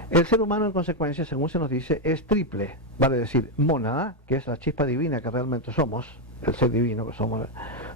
El ser humano, en consecuencia, según se nos dice, es triple, vale decir, mónada, que es la chispa divina que realmente somos, el ser divino que somos,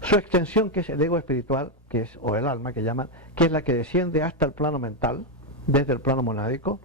su extensión, que es el ego espiritual, que es, o el alma que llaman, que es la que desciende hasta el plano mental, desde el plano monádico,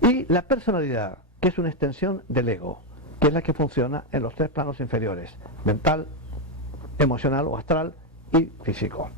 y la personalidad, que es una extensión del ego, que es la que funciona en los tres planos inferiores, mental, emocional o astral y físico.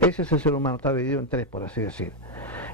Ese es el ser humano, está dividido en tres, por así decir.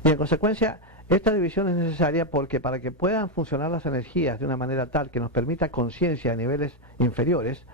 Y en consecuencia, esta división es necesaria porque para que puedan funcionar las energías de una manera tal que nos permita conciencia a niveles inferiores,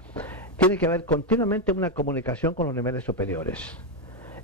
tiene que haber continuamente una comunicación con los niveles superiores.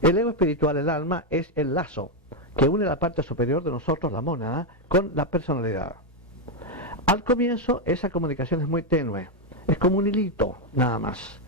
El ego espiritual, el alma, es el lazo que une la parte superior de nosotros, la mónada, con la personalidad. Al comienzo esa comunicación es muy tenue, es como un hilito nada más,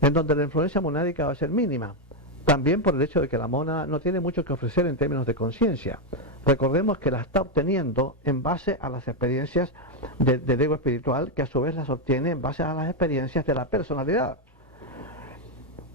en donde la influencia monádica va a ser mínima, también por el hecho de que la mónada no tiene mucho que ofrecer en términos de conciencia. Recordemos que la está obteniendo en base a las experiencias del ego espiritual, que a su vez las obtiene en base a las experiencias de la personalidad.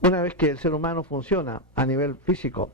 Una vez que el ser humano funciona a nivel físico,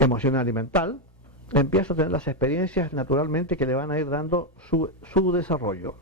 emocional y mental, empieza a tener las experiencias naturalmente que le van a ir dando su desarrollo.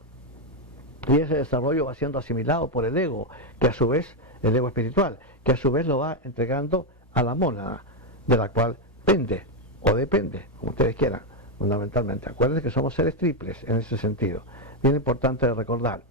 Y ese desarrollo va siendo asimilado por el ego, que a su vez, el ego espiritual, que a su vez lo va entregando a la mónada, de la cual pende, o depende, como ustedes quieran, fundamentalmente. Acuérdense que somos seres triples en ese sentido, bien importante de recordar.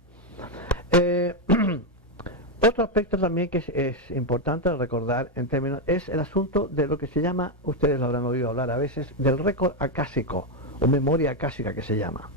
Otro aspecto también que es importante de recordar en términos, es el asunto de lo que se llama, ustedes lo habrán oído hablar a veces, del récord acásico, o memoria acásica que se llama,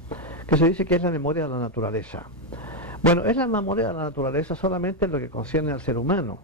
que se dice que es la memoria de la naturaleza. Bueno, es la memoria de la naturaleza solamente en lo que concierne al ser humano.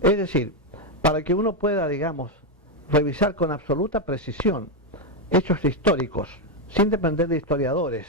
Es decir, para que uno pueda, digamos, revisar con absoluta precisión hechos históricos, sin depender de historiadores,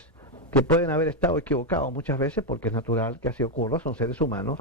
que pueden haber estado equivocados muchas veces, porque es natural que así ocurra, son seres humanos,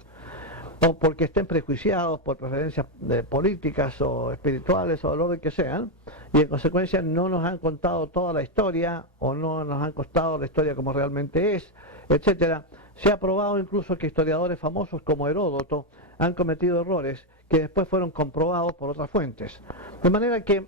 o porque estén prejuiciados por preferencias políticas o espirituales o del orden que sean, y en consecuencia no nos han contado toda la historia, o no nos han contado la historia como realmente es, etcétera. Se ha probado incluso que historiadores famosos como Heródoto han cometido errores que después fueron comprobados por otras fuentes. De manera que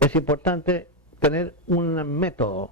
es importante tener un método,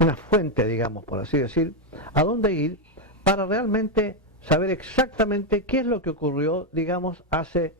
una fuente, digamos, por así decir, a dónde ir para realmente saber exactamente qué es lo que ocurrió, digamos, hace,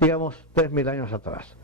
3.000 años atrás,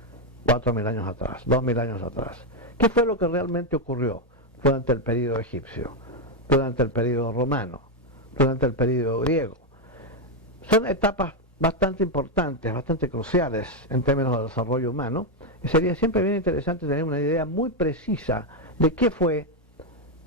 4.000 años atrás, 2.000 años atrás. ¿Qué fue lo que realmente ocurrió durante el período egipcio, durante el período romano, durante el período griego? Son etapas bastante importantes, bastante cruciales en términos de desarrollo humano, y sería siempre bien interesante tener una idea muy precisa de qué fue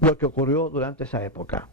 lo que ocurrió durante esa época.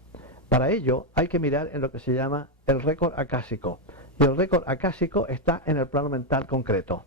Para ello hay que mirar en lo que se llama el récord acásico, y el récord acásico está en el plano mental concreto.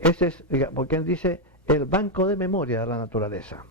Ese es, porque él dice, el banco de memoria de la naturaleza.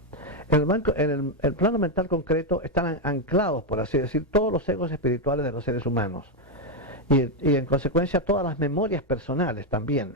En el plano mental concreto están anclados, por así decir, todos los egos espirituales de los seres humanos, y en consecuencia todas las memorias personales también.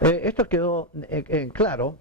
Esto quedó en claro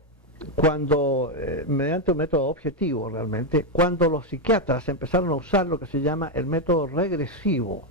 cuando, mediante un método objetivo realmente, cuando los psiquiatras empezaron a usar lo que se llama el método regresivo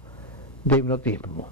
de hipnotismo.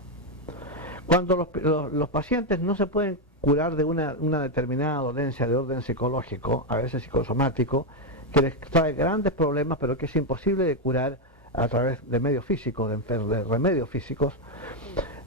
Cuando los pacientes no se pueden curar de una determinada dolencia de orden psicológico, a veces psicosomático, que les trae grandes problemas, pero que es imposible de curar a través de medios físicos, de remedios físicos,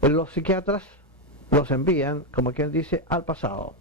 los psiquiatras los envían, como quien dice, al pasado.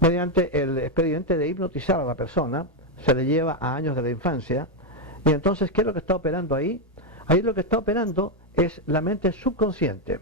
Mediante el expediente de hipnotizar a la persona, se le lleva a años de la infancia, y entonces, ¿qué es lo que está operando ahí? Ahí lo que está operando es la mente subconsciente.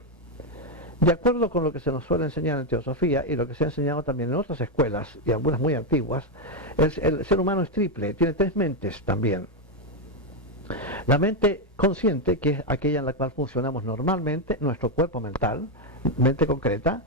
De acuerdo con lo que se nos suele enseñar en teosofía, y lo que se ha enseñado también en otras escuelas, y algunas muy antiguas, el ser humano es triple, tiene 3 mentes también. La mente consciente, que es aquella en la cual funcionamos normalmente, nuestro cuerpo mental, mente concreta,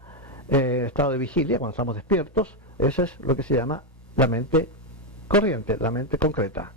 estado de vigilia, cuando estamos despiertos, eso es lo que se llama la mente corriente, la mente concreta.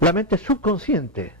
La mente subconsciente,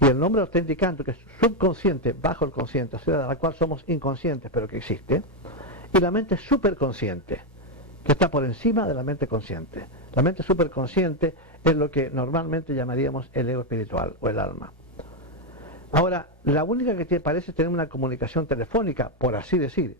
y el nombre lo está indicando que es subconsciente, bajo el consciente, o sea, de la cual somos inconscientes, pero que existe, y la mente superconsciente, que está por encima de la mente consciente. La mente superconsciente es lo que normalmente llamaríamos el ego espiritual o el alma. Ahora, la única que parece tener una comunicación telefónica, por así decir,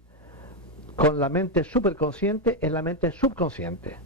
con la mente superconsciente es la mente subconsciente.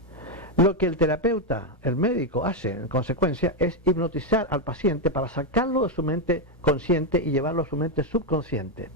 Lo que el terapeuta, el médico, hace en consecuencia es hipnotizar al paciente para sacarlo de su mente consciente y llevarlo a su mente subconsciente.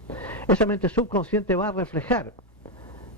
Esa mente subconsciente va a reflejar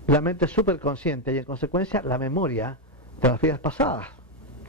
la mente superconsciente y en consecuencia la memoria de las vidas pasadas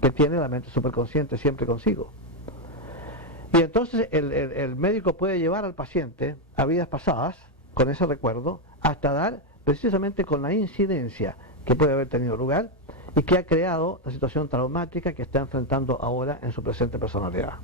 que tiene la mente superconsciente siempre consigo. Y entonces el médico puede llevar al paciente a vidas pasadas con ese recuerdo hasta dar precisamente con la incidencia que puede haber tenido lugar y que ha creado la situación traumática que está enfrentando ahora en su presente personalidad.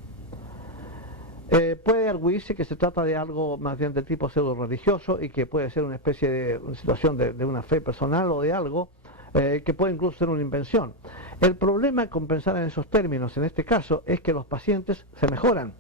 Puede arguirse que se trata de algo más bien de tipo pseudo religioso y que puede ser una especie de una situación de una fe personal o de algo que puede incluso ser una invención. El problema con pensar en esos términos en este caso es que los pacientes se mejoran.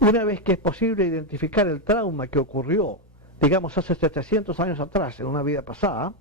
Una vez que es posible identificar el trauma que ocurrió, digamos hace 700 años atrás en una vida pasada,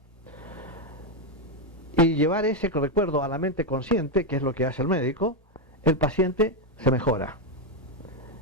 y llevar ese recuerdo a la mente consciente, que es lo que hace el médico, el paciente se mejora.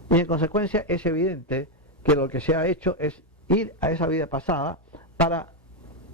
Y en consecuencia es evidente que lo que se ha hecho es ir a esa vida pasada para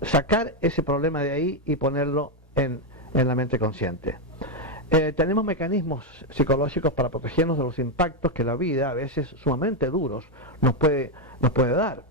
sacar ese problema de ahí y ponerlo en la mente consciente. Tenemos mecanismos psicológicos para protegernos de los impactos que la vida, a veces sumamente duros, nos puede dar.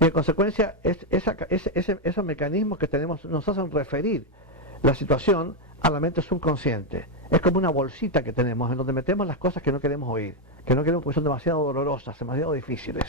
Y en consecuencia, esos mecanismos que tenemos nos hacen referir la situación a la mente subconsciente. Es como una bolsita que tenemos en donde metemos las cosas que no queremos oír, que no queremos porque son demasiado dolorosas, demasiado difíciles.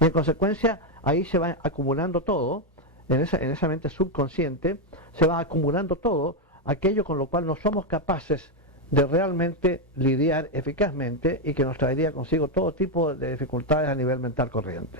Y en consecuencia, ahí se va acumulando todo, en esa mente subconsciente, se va acumulando todo aquello con lo cual no somos capaces de realmente lidiar eficazmente y que nos traería consigo todo tipo de dificultades a nivel mental corriente.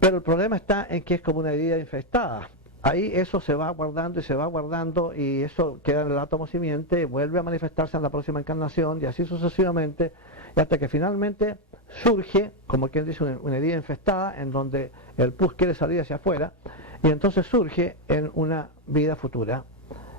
Pero el problema está en que es como una herida infectada. Ahí eso se va guardando y se va guardando y eso queda en el átomo simiente, vuelve a manifestarse en la próxima encarnación y así sucesivamente, y hasta que finalmente surge, como quien dice, una herida infestada en donde el pus quiere salir hacia afuera y entonces surge en una vida futura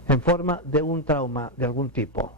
en forma de un trauma de algún tipo.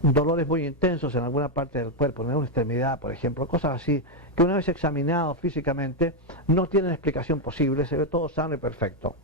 Dolores muy intensos en alguna parte del cuerpo, en alguna extremidad, por ejemplo, cosas así, que una vez examinado físicamente no tienen explicación posible, se ve todo sano y perfecto.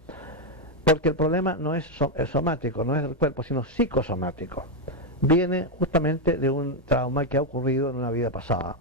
Porque el problema no es somático, no es del cuerpo, sino psicosomático. Viene justamente de un trauma que ha ocurrido en una vida pasada.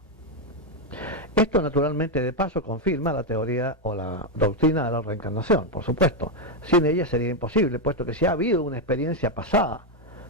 Esto naturalmente de paso confirma la teoría o la doctrina de la reencarnación, por supuesto. Sin ella sería imposible, puesto que si ha habido una experiencia pasada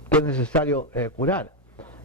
que es necesario curar,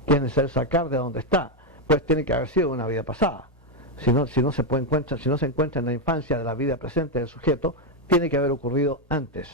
que es necesario sacar de donde está, pues tiene que haber sido una vida pasada. Si no se encuentra en la infancia de la vida presente del sujeto, tiene que haber ocurrido antes.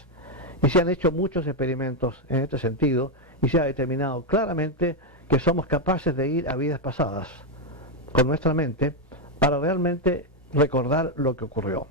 Y se han hecho muchos experimentos en este sentido y se ha determinado claramente que somos capaces de ir a vidas pasadas con nuestra mente para realmente recordar lo que ocurrió,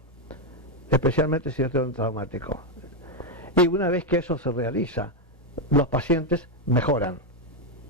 especialmente si es un traumático. Y una vez que eso se realiza, los pacientes mejoran,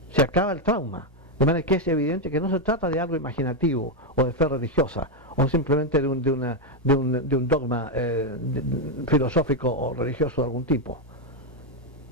se acaba el trauma, de manera que es evidente que no se trata de algo imaginativo o de fe religiosa o simplemente de un dogma filosófico o religioso de algún tipo.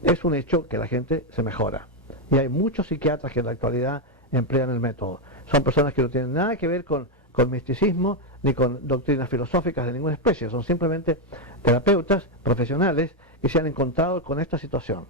Es un hecho que la gente se mejora y hay muchos psiquiatras que en la actualidad emplean el método. Son personas que no tienen nada que ver con misticismo ni con doctrinas filosóficas de ninguna especie, son simplemente terapeutas profesionales que se han encontrado con esta situación.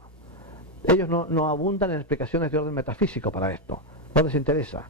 Ellos no abundan en explicaciones de orden metafísico para esto, no les interesa.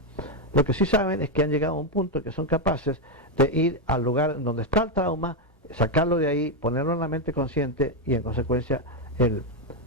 Lo que sí saben es que han llegado a un punto en que son capaces de ir al lugar donde está el trauma, sacarlo de ahí, ponerlo en la mente consciente y en consecuencia el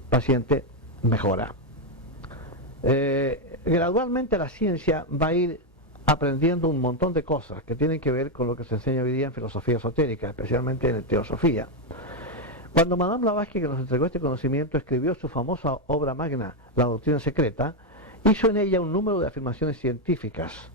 paciente mejora. Gradualmente la ciencia va a ir aprendiendo un montón de cosas que tienen que ver con lo que se enseña hoy día en filosofía esotérica, especialmente en teosofía. Cuando Madame Blavatsky, que nos entregó este conocimiento, escribió su famosa obra magna, La Doctrina Secreta, hizo en ella un número de afirmaciones científicas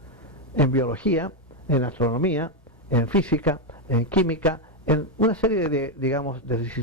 en biología, en astronomía, en física, en química, en una serie de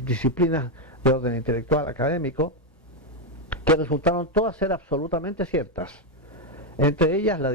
disciplinas de orden intelectual académico, que resultaron todas ser absolutamente ciertas. Entre ellas la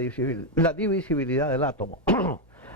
divisibilidad del átomo,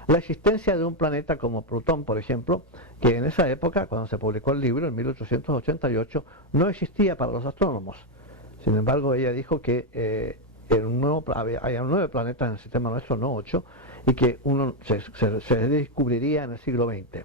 la existencia de un planeta como Plutón, por ejemplo, que en esa época, cuando se publicó el libro, en 1888, no existía para los astrónomos. Sin embargo, ella dijo que hay 9 planetas en el sistema nuestro, no 8, y que uno se descubriría en el siglo XX.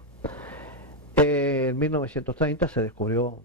En 1930 se descubrió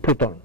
Plutón.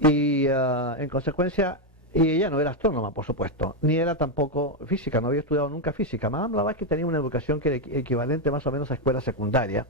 Y en consecuencia, y ella no era astrónoma, por supuesto, ni era tampoco física, no había estudiado nunca física. Madame Blavatsky tenía una educación que era equivalente más o menos a escuela secundaria,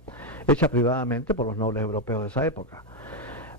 hecha privadamente por los nobles europeos de esa época.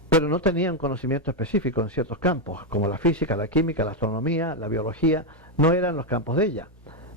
Pero no tenía un conocimiento específico en ciertos campos, como la física, la química, la astronomía, la biología, no eran los campos de ella.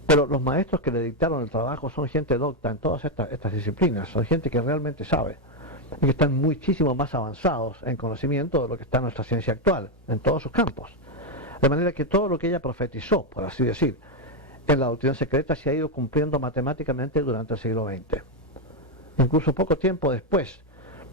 Pero los maestros que le dictaron el trabajo son gente docta en todas estas disciplinas, son gente que realmente sabe y que están muchísimo más avanzados en conocimiento de lo que está en nuestra ciencia actual, en todos sus campos. De manera que todo lo que ella profetizó, por así decir, en la doctrina secreta se ha ido cumpliendo matemáticamente durante el siglo XX. Incluso poco tiempo después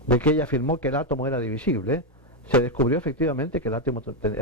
de que ella afirmó que el átomo era divisible, se descubrió efectivamente que el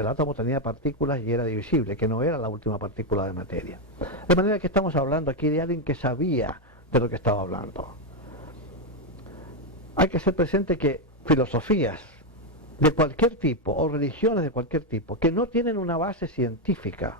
átomo tenía partículas y era divisible, que no era la última partícula de materia. De manera que estamos hablando aquí de alguien que sabía de lo que estaba hablando. Hay que ser presente que filosofías de cualquier tipo o religiones de cualquier tipo que no tienen una base científica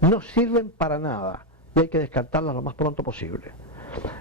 no sirven para nada y hay que descartarlas lo más pronto posible.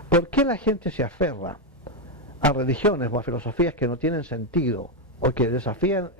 ¿Por qué la gente se aferra a religiones o a filosofías que no tienen sentido o que desafían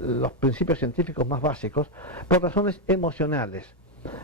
los principios científicos más básicos? Por razones emocionales,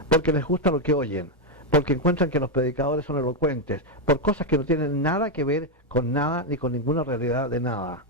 porque les gusta lo que oyen, porque encuentran que los predicadores son elocuentes, por cosas que no tienen nada que ver con nada ni con ninguna realidad de nada.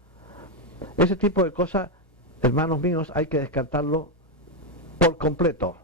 Ese tipo de cosas, hermanos míos, hay que descartarlo por completo.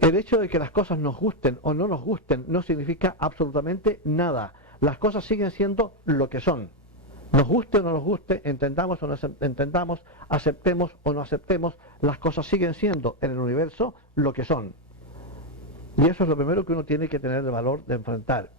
El hecho de que las cosas nos gusten o no nos gusten no significa absolutamente nada. Las cosas siguen siendo lo que son. Nos guste o no nos guste, entendamos o no entendamos, aceptemos o no aceptemos, las cosas siguen siendo en el universo lo que son. Y eso es lo primero que uno tiene que tener el valor de enfrentar.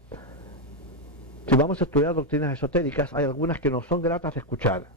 Si vamos a estudiar doctrinas esotéricas, hay algunas que no son gratas de escuchar.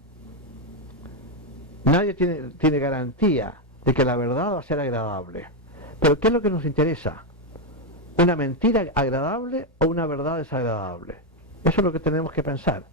Nadie tiene garantía de que la verdad va a ser agradable. Pero ¿qué es lo que nos interesa? ¿Una mentira agradable o una verdad desagradable? Eso es lo que tenemos que pensar.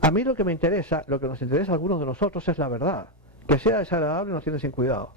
A mí lo que me interesa, lo que nos interesa a algunos de nosotros es la verdad. Que sea desagradable nos tiene sin cuidado.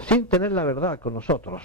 Sin tener la verdad con nosotros,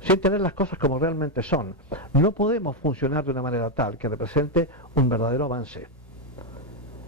sin tener las cosas como realmente son, no podemos funcionar de una manera tal que represente un verdadero avance.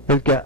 El que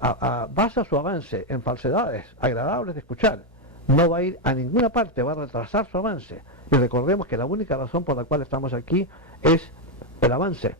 basa su avance en falsedades agradables de escuchar, no va a ir a ninguna parte, va a retrasar su avance. Y recordemos que la única razón por la cual estamos aquí es el avance,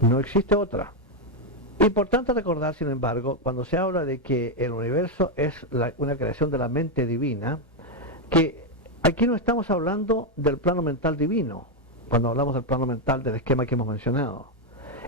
no existe otra. Importante recordar, sin embargo, cuando se habla de que el universo es una creación de la mente divina, que aquí no estamos hablando del plano mental divino, cuando hablamos del plano mental del esquema que hemos mencionado.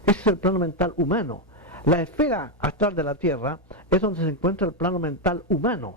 Ese es el plano mental humano. La esfera astral de la Tierra es donde se encuentra el plano mental humano.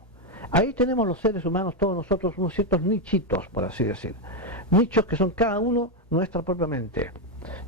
Ahí tenemos los seres humanos, todos nosotros, unos ciertos nichitos, por así decir. Nichos que son cada uno nuestra propia mente.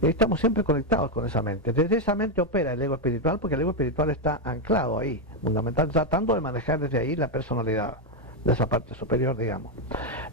Y estamos siempre conectados con esa mente. Desde esa mente opera el ego espiritual, porque el ego espiritual está anclado ahí, fundamental, tratando de manejar desde ahí la personalidad de esa parte superior, digamos.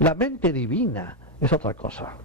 La mente divina es otra cosa.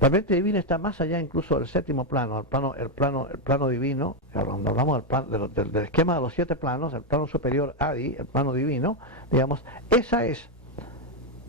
La mente divina está más allá incluso del séptimo plano, el plano divino. Cuando hablamos del esquema de los 7 planos, el plano superior Adi, el plano divino, digamos, esa es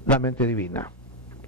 la mente divina.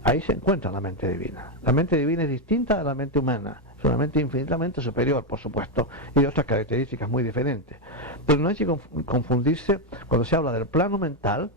Ahí se encuentra la mente divina. La mente divina es distinta de la mente humana, es una mente infinitamente superior, por supuesto, y de otras características muy diferentes. Pero no hay que confundirse cuando se habla del plano mental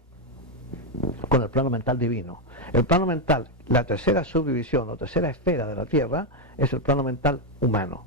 con el plano mental divino. El plano mental, la tercera subdivisión o tercera esfera de la Tierra, es el plano mental humano.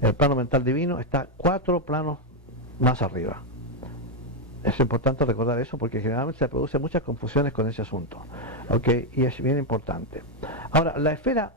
El plano mental divino está 4 planos más arriba. Es importante recordar eso porque generalmente se producen muchas confusiones con ese asunto. ¿Okay? Y es bien importante. Ahora, la esfera,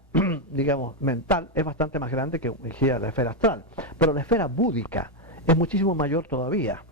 digamos, mental es bastante más grande que la esfera astral, pero la esfera búdica es muchísimo mayor todavía,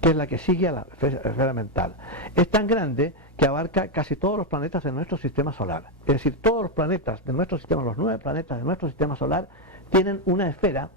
que es la que sigue a la esfera mental. Es tan grande que abarca casi todos los planetas de nuestro sistema solar. Es decir, todos los planetas de nuestro sistema, los 9 planetas de nuestro sistema solar, tienen una esfera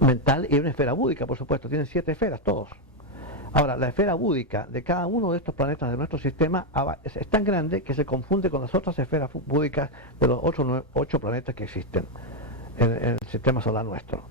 mental y una esfera búdica, por supuesto. Tienen 7 esferas todos. Ahora, la esfera búdica de cada uno de estos planetas de nuestro sistema es tan grande que se confunde con las otras esferas búdicas de los 8 planetas que existen en el sistema solar nuestro.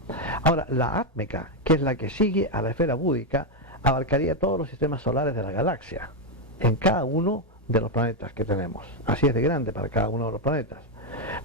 Ahora, la átmica, que es la que sigue a la esfera búdica, abarcaría todos los sistemas solares de la galaxia, en cada uno de los planetas que tenemos. Así es de grande para cada uno de los planetas.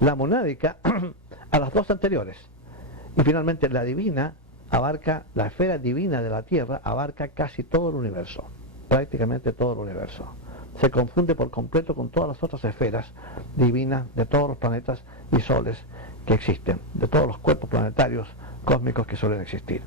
La monádica, a las 2 anteriores. Y finalmente la divina abarca, la esfera divina de la Tierra abarca casi todo el universo, prácticamente todo el universo. Se confunde por completo con todas las otras esferas divinas de todos los planetas y soles que existen, de todos los cuerpos planetarios cósmicos que suelen existir.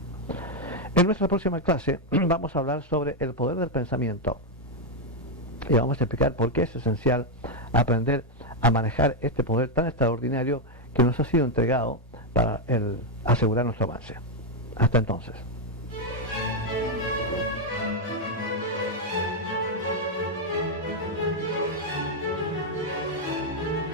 En nuestra próxima clase vamos a hablar sobre el poder del pensamiento y vamos a explicar por qué es esencial aprender a manejar este poder tan extraordinario que nos ha sido entregado para asegurar nuestro avance. Hasta entonces.